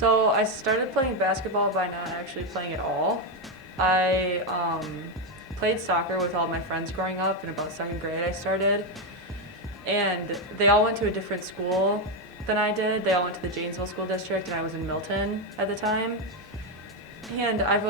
So I started playing basketball by not actually playing at all. I played soccer with all my friends growing up. In about second grade I started. And they all went to a different school than I did. They all went to the Janesville School District and I was in Milton at the time. And I've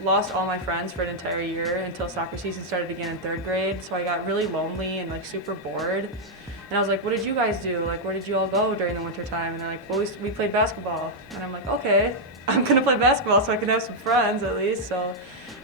lost all my friends for an entire year until soccer season started again in third grade. So I got really lonely and super bored. And I was like, what did you guys do? Where did you all go during the winter time? And they're like, well, we played basketball. And I'm like, okay, I'm gonna play basketball so I can have some friends at least. So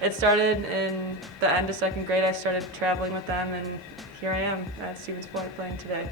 it started in the end of second grade. I started traveling with them and here I am at Stevens Point playing today.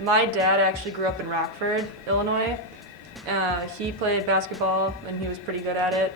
My dad actually grew up in Rockford, Illinois. He played basketball and he was pretty good at it.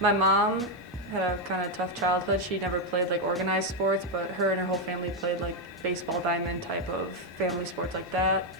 My mom had a kind of tough childhood. She never played organized sports, but her and her whole family played baseball diamond type of family sports like that.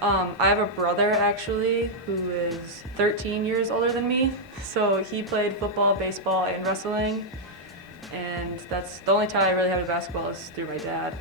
I have a brother actually who is 13 years older than me. So he played football, baseball, and wrestling. And that's the only tie I really have to basketball is through my dad.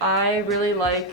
I really like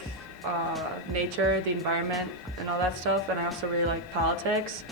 nature, the environment, and all that stuff, and I also really like politics.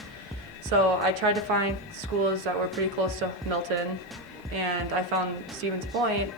So I tried to find schools that were pretty close to Milton, and I found Stevens Point,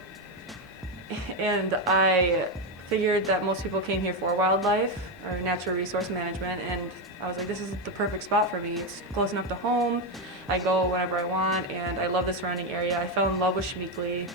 and I figured that most people came here for wildlife or natural resource management, and I was like, this is the perfect spot for me. It's close enough to home, I go whenever I want, and I love the surrounding area. I fell in love with Schmidt.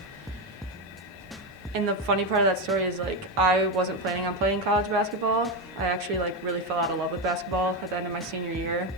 And the funny part of that story is I wasn't planning on playing college basketball. I actually really fell out of love with basketball at the end of my senior year.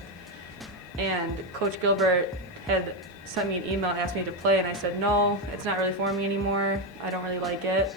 And Coach Gilbert had sent me an email and asked me to play, and I said, no, it's not really for me anymore. I don't really like it.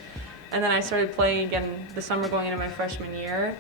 And then I started playing again the summer going into my freshman year.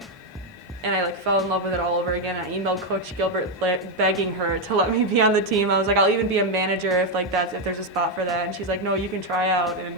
And I fell in love with it all over again. I emailed Coach Gilbert begging her to let me be on the team. I was like, I'll even be a manager if there's a spot for that. And she's like, no, you can try out. And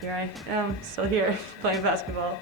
here I am, still here, playing basketball.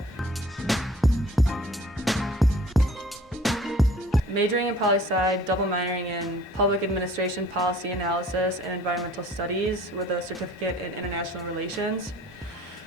Majoring in poli-sci, double minoring in public administration, policy analysis, and environmental studies with a certificate in international relations.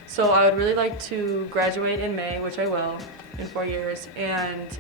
So I would really like to graduate in May, which I will, in 4 years, and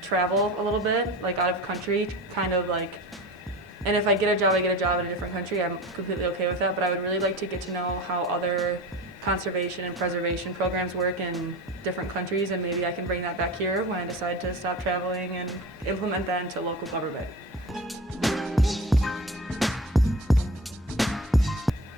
travel a little bit, out of country, and if I get a job in a different country, I'm completely okay with that, but I would really like to get to know how other conservation and preservation programs work in different countries, and maybe I can bring that back here when I decide to stop traveling and implement that into local government.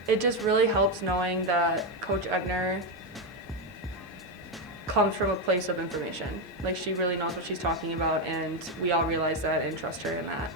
It just really helps knowing that Coach Egner comes from a place of information. She really knows what she's talking about, and we all realize that and trust her in that.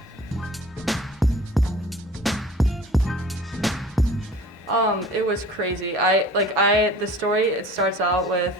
It was crazy. The story, it starts out with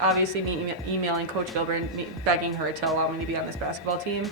obviously me emailing Coach Gilbert and me begging her to allow me to be on this basketball team.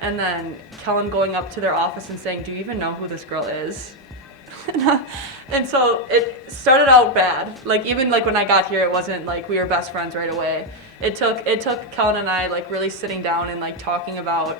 And then Kellan going up to their office and saying, do you even know who this girl is? And so it started out bad. Even when I got here, it wasn't we were best friends right away. It took Kellan and I really sitting down and talking about,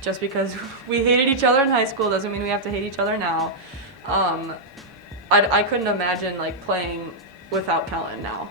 just because we hated each other in high school doesn't mean we have to hate each other now. I couldn't imagine playing without Kellan now.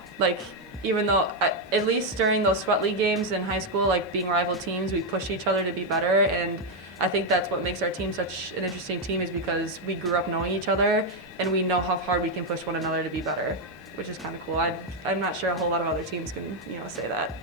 Even though, at least during those sweat league games in high school, being rival teams, we push each other to be better, and I think that's what makes our team such an interesting team, is because we grew up knowing each other and we know how hard we can push one another to be better, which is kind of cool. I'm not sure a whole lot of other teams can say that.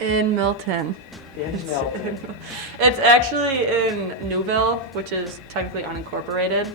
In Milton. It's actually in Newville, which is technically unincorporated,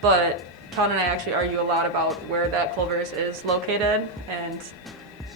but Kellan and I actually argue a lot about where that Culver is located, and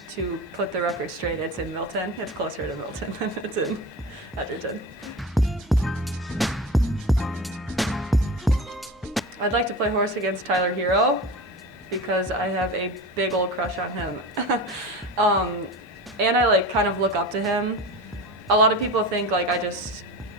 to put the record straight, it's in Milton. It's closer to Milton than it's in Edgerton. I'd like to play horse against Tyler Hero because I have a big old crush on him. And I kind of look up to him. A lot of people think I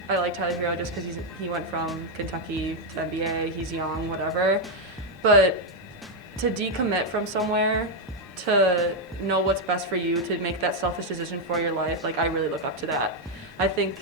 like Tyler Hero just because he went from Kentucky to NBA, he's young, whatever. But to decommit from somewhere, to know what's best for you, to make that selfish decision for your life, I really look up to that. I think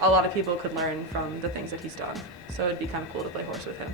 a lot of people could learn from the things that he's done. So it'd be kind of cool to play horse with him.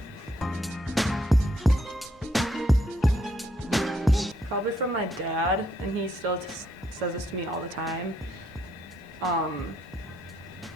Probably from my dad, and he still just says this to me all the time.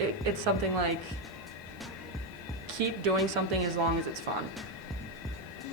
It's something like, keep doing something as long as it's fun.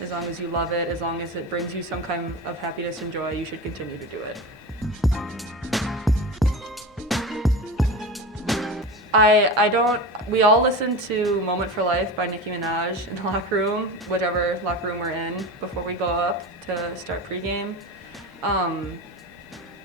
As long as you love it, as long as it brings you some kind of happiness and joy, you should continue to do it. We all listen to Moment for Life by Nicki Minaj in the locker room, whatever locker room we're in, before we go up to start pregame.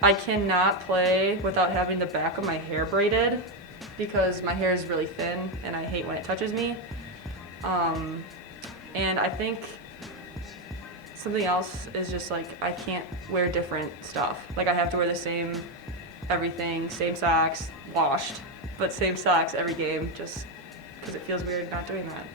I cannot play without having the back of my hair braided because my hair is really thin and I hate when it touches me. And I think something else is just like, I can't wear different stuff. Like I have to wear the same everything, same socks, washed, but same socks every game, just because it feels weird not doing that.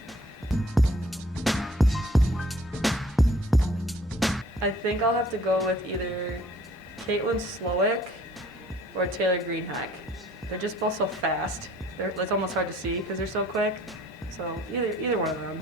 I think I'll have to go with either Caitlin Slowick or Taylor Greenhack. They're just both so fast. It's almost hard to see because they're so quick. So either one of them.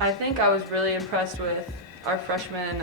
I think I was really impressed with our freshman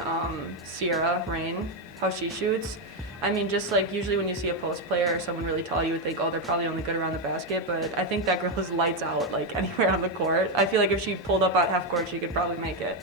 Sierra Rain, how she shoots. I mean, just like usually when you see a post player or someone really tall, you would think, oh, they're probably only good around the basket, but I think that girl is lights out, like anywhere on the court. I feel like if she pulled up at half court, she could probably make it.